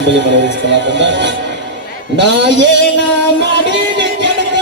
ಮನವರಿಸಿಕೊಳ್ಳಾಕಂದ ನಾ ಏನ ಮಾಡಿದೆ ಕೆಡಕ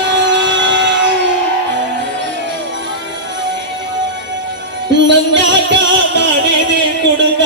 ನಂಗ್ಯಾಕ ಮಾಡಿದೆ ಕುಡುಗ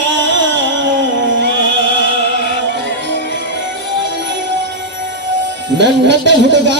ನನ್ನದ ಹುಡುಗ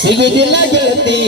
ಸಿಗುದಿಲ್ಲ ಗೆಳತಿ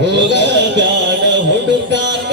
ಹೋಗ ಬ್ಯಾಡ ಹುಡುಗಾಟ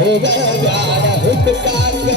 ಹೋಗ ಬ್ಯಾಡ ಹುಡುಗಾಟ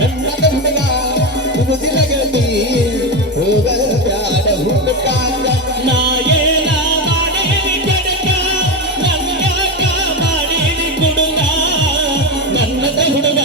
ನನ್ನದ ಹುಡುಗ ಸಿಗುದಿಲ್ಲ ಗೆಳತಿ ಹೋಗ ಬ್ಯಾಡ ಹುಡುಗಾಟ ನಾ ಏನ ಮಾಡಿದೆ ಕೆಡಕ ನಂಗ್ಯಾಕ ಮಾಡಿದೆ ಕುಡುಗ ನನ್ನದ ಹುಡುಗ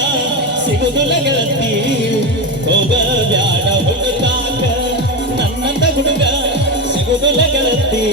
ಸಿಗುದಿಲ್ಲ ಗೆಳತಿ ಹೋಗ ಬ್ಯಾಡ ಹುಡುಗಾಟ ನನ್ನದ ಹುಡುಗ ಸಿಗುದಿಲ್ಲ ಗೆಳತಿ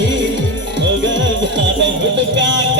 ಹೋಗ ಬ್ಯಾಡ ಹುಡುಗಾಟ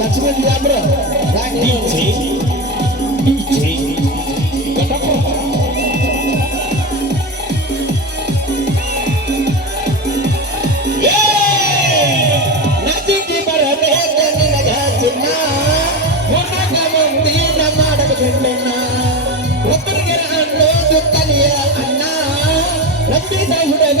ಹುಡುಗ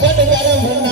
ಕೊಡುಗರ ಮುನ್ನ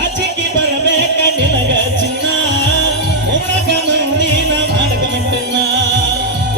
ಆಚಿಗೆ ಬರಬೇಕ ನಿನಗ ಚಿನ್ನ ಉಣಕ ಮಂದಿನ ಮಾಡಕ ಮಂಟನ್ನ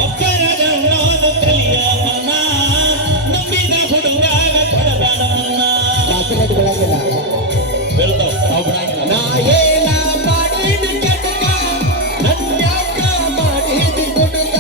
ಒಕ್ಕರದ ನೋದು ಕಲಿಯ ಅನ್ನ ನಂಬಿದ ಹುಡುಗಾಗ ಕೊಡಬೇಡ ಮುನ್ನ ನಾ ಏನ ಮಾಡಿದ ಕೆಡಕ ನನ್ಯಾಕ ಮಾಡಿದ ಕುಡುಗ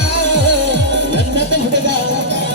ನನ್ನದ ಹುಡುಗ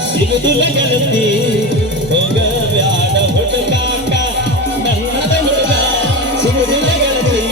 ಸಿಗುದಿಲ್ಲ ಗೆಳತಿ ಹೋಗ ಬ್ಯಾಡ ಹುಡುಗಾಟ ನನ್ನದ ಹುಡುಗ ಸಿಗುದಿಲ್ಲ ಗೆಳತಿ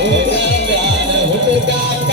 ಹೋಗ ಬ್ಯಾಡ ಹುಡುಗಾಟ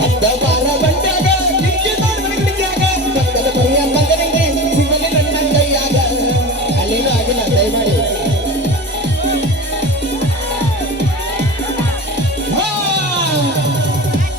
ಹತ್ತ ಬಾರ ಬಂಟಾಗ ಪಕ್ಕದ ಬರಿಯ ಮಗನಿಗೆ ಸಿಗಲಿ ನನ್ನ ಕೈಯಾಗ ಅಲ್ಲಿನೂ ಆಗಿಲ್ಲ ದಯಮಾಡಿ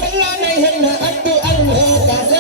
ಕಲ್ಲಾನ ಹೆಣ್ಣ ಅಟ್ಟು ಅಲ್ಲೋ ಕಾಸ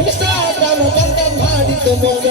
ಇನ್ಸ್ಟಾಗ್ರಾಮ್ ಬಂದ ಮಾಡಿದ್ದು ಮೋಸ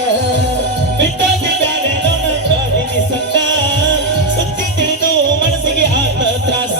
ಬಿಟ್ಟಿದ್ದಾರೆ ಸತ್ತ ಸುದ್ದಿ ತಿಳಿದು ಮನಸ್ಸಿಗೆ ಆತ ತ್ರಾಸ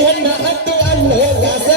ಹೆಣ್ಣ ಹತ್ತು ಅಲ್ಲೋ ಕಾಸ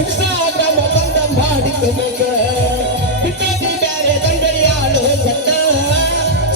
ಇನ್ಸ್ಟಾಗ್ರಾಮ್ ಬಂದ ಮಾಡಿದ್ದು ಮೋಸ ಬಿಟ್ಟಿ ಬ್ಯಾರೆ ದಂಡರಿ ಆಳು ಸತ್ತ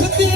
ಸುದ್ದಿ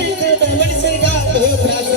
ಮನಸ್ಸಿಗಾತು ತ್ರಾಸ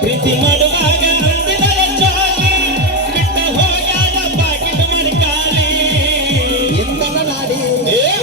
ಪ್ರೀತಿ ಮಾಡುವಾಗ ಬಿಟ್ಟು ಹೋಗಾಗ ಪಾಕಿಟ್ ಮಡಿಕಾಲಿ ಎಂದನ ನಾಡಿ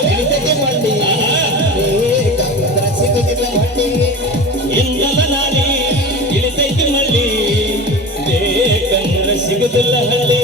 ಹಿಡಿತಕ್ಕೆ ಮಂಡಿ ಕಂದ್ರ ಸಿಗುದಿಲ್ಲ ಮಂಡಿ ಎಂದನ ನಾಡಿ ಇಳಿತೈತಿ ಮಳ್ಳಿ ಬೇಕಂದ್ರ ಸಿಗುದಿಲ್ಲ ಹಳ್ಳಿ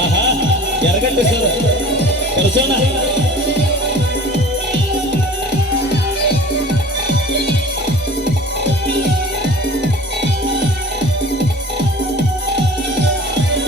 ಆಹಾ ಎರಗಂಟೆ ಸರ್ ಕರ್ಸೋಣ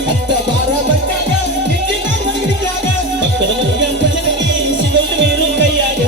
ಹತ್ತ ಬಾರ ಬಂದಾಗ ಪಕ್ಕದ ಮನೆಗೆ ಸಿಗೋದು ನೀರು ಕೈಯಾಗ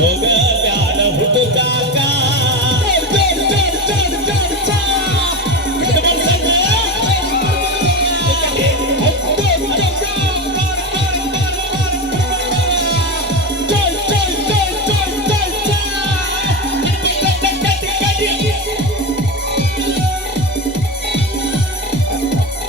ಹೋಗ ಬ್ಯಾಡ ಹುಡುಕಾಕ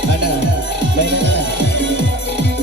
ಅಣ್ಣ ಮೈನ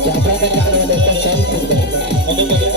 ಚಾಪದ ಕಾಲವನ್ನ ಸ್ವಲ್ಪ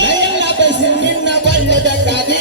ನಯನ ಬಸಿ ನಿನ್ನ ಬಣ್ಣದಕ್ಕಾಗಿ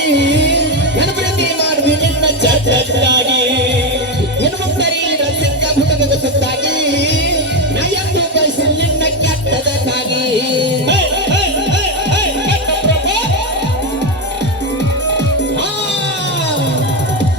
ನನ್ನ ಪ್ರೀತಿ ಮಾಡಿ ನಿನ್ನ ಚಟಕ್ಕಾಗಿ ಇನ್ನು ಮುಕ್ತರೀರ ಸಿಕ್ಕ ಹುಡುಗದ ಸುತ್ತಾಗಿ ನಯನ ಬಸಿ ನಿನ್ನ ಕೆಟ್ಟದಕ್ಕಾಗಿ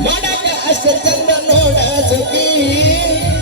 ಮಾಡಕ ಅಷ್ಟ ಚಂದ ನೋಡ ಸುಖಿ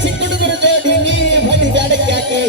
ಚಿಕ್ಕ ಹುಡುಗರ ಜೋಡಿ ನೀ ಬಡಿ ಬ್ಯಾಡಕ್ಕಾಕಿ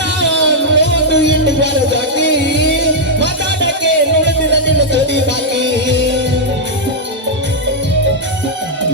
ನೋಡು ಇನ್ನು ಬರದಾಕಿ ಮಾತಾಡಕ್ಕೆ ನೋಡಿದ ನಿನ್ನ ಜೋಡಿ ಬಾಕಿ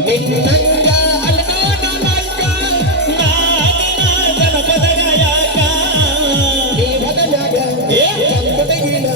ನಿನ್ನಂಗ ಅಲ್ಲನಾನಂಗ ಜನಪದ ಗಾಯಕ ನೀ ಬದಲಾಗ ಚಂದಗಿನ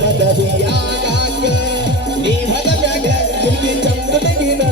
ಮದವಿಯಾಗಾಕ ನೀ ಬದಲಾಗ ಇಲ್ಲಿ ಚಂದಗಿನ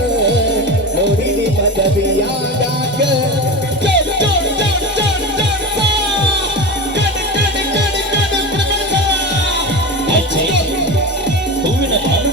ನೋಡಿ ನೀ ಮದವಿಯಾಗಾಕ ಅಚ್ಚೆ ಹೂವಿನ ಬಾಳು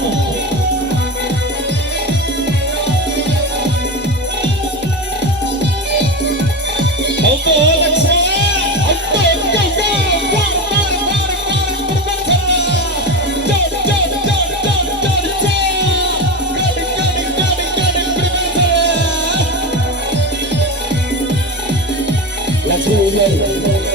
ಹೌದು ಲಕ್ಷ್ಮಣ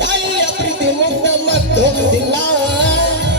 ತಾಯಿಯ ಪ್ರೀತಿ ಮುಗ್ಧ ಮತ್ತೊಂದಿಲ್ಲ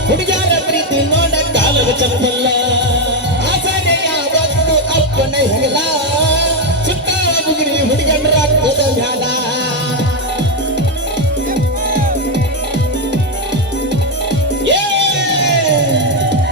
ಹುಡುಗರ ಪ್ರೀತಿ ನೋಡ ಕಾಲದ ಚಪ್ಪಲ್ಲ ಆಸರೆಯ ಬಂದು ಅಪ್ಪನ ಹೆಗಲ ಸುತ್ತ ಮುಗಿರಿ ಹುಡುಗರ ಕೂದ ಮ್ಯಾಲ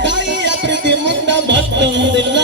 ತಾಯಿಯ ಪ್ರೀತಿ ಮುಗ್ಧ ಮತ್ತೊಂದಿಲ್ಲ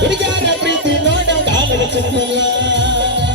ಹುಡುಗರ ಪ್ರೀತಿ ನೋಡ ಕಾಲದ ಚಪ್ಪಲ್ಲ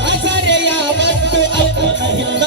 ಆಸರೆಯ ಬಂದು ಅಪ್ಪನ ಇಲ್ಲ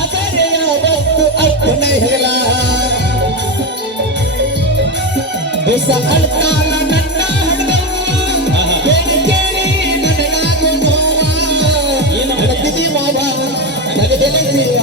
ಆಸರೆಯ ಬಂದು ಅಪ್ಪನ ಹೆಗಲ ಹೊಸ ಅಳ್ತಾಳ ನನ್ನ ಹಡದವ್ವ ಕೇಳಿ ಕೇಳಿ ನನಗಾಗು ನೋವ ನಡೆದಿದಿ ಮಾವ ನಗದೆಲೆಸಿಯ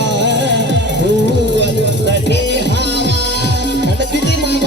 ಹೂವಲ್ಲೇ ಹಾವ ನಡೆದಿದಿ ಮಾವ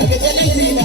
ನಗದೆಲೆಸಿಯ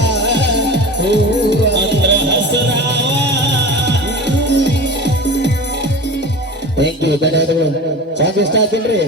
ಹೂವ ಅಂದ್ರ ಹಸರಾವ ಥ್ಯಾಂಕ್ ಯು ಧನ್ಯವಾದಗಳು ಸಾಕು ಇಷ್ಟ ಆಗ್ತಿಲ್ರಿ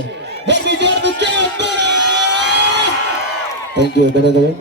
ಥ್ಯಾಂಕ್ ಯು ಧನ್ಯವಾದಗಳು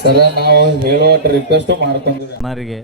ಸರ ನಾವು ಹೇಳುವಟ್ಟು ರಿಕ್ವೆಸ್ಟ್ ಮಾಡ್ಕೊಂಡ್ವಿ ಜನರಿಗೆ